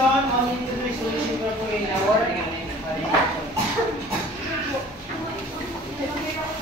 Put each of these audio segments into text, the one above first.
solution, only to the solution for in our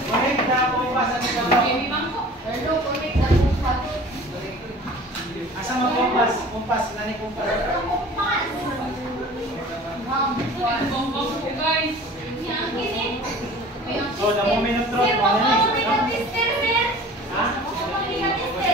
connect the compass at the asa mo compass? Compass, nani compass? So, the moment of truth,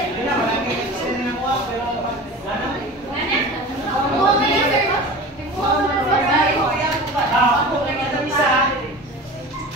hindi na, malaki kasi na nakuha, pero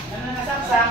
nakasaksak,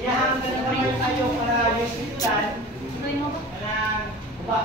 iyahan ka na naman tayo para yung sikutan na uba.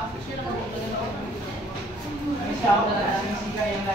Ang siya ako na sinisika yung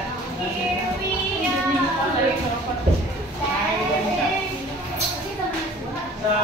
sa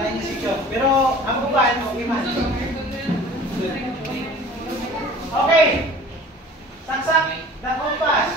line section. Pero ang uban, okay man. Okay. Saksak, the compass.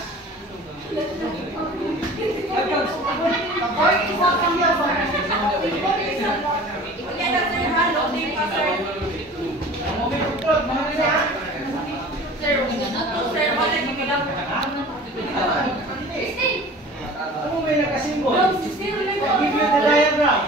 Ano may nagkasimbol? Give you the diagram.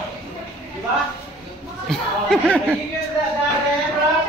Diba? Give you the diagram.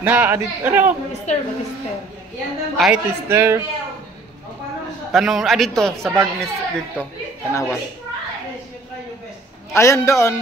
Na, adit, ano? Ay, tester. Tanong, dito, sa bag dito. Tanawa. Ayun doon.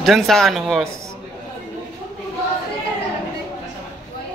Diyan sa ano, host.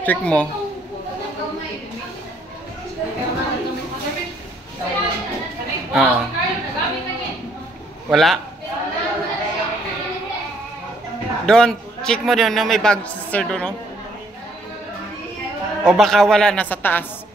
Check mo. Wala. Doon, check mo doon na may bag sister doon, no? O baka wala, nasa taas.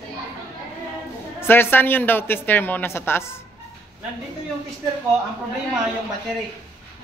Sir, saan yun daw tester mo? Nasa taas? Nandito yung tester ko, ang problema yung battery.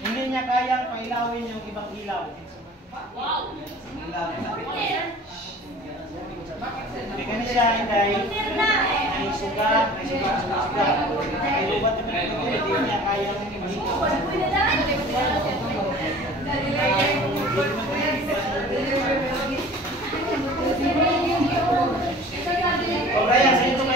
Hindi niya kayang pailawin yung ibang ilaw. Wow! Bigyan siya ay suga. Ay lubat na hindi niya kayang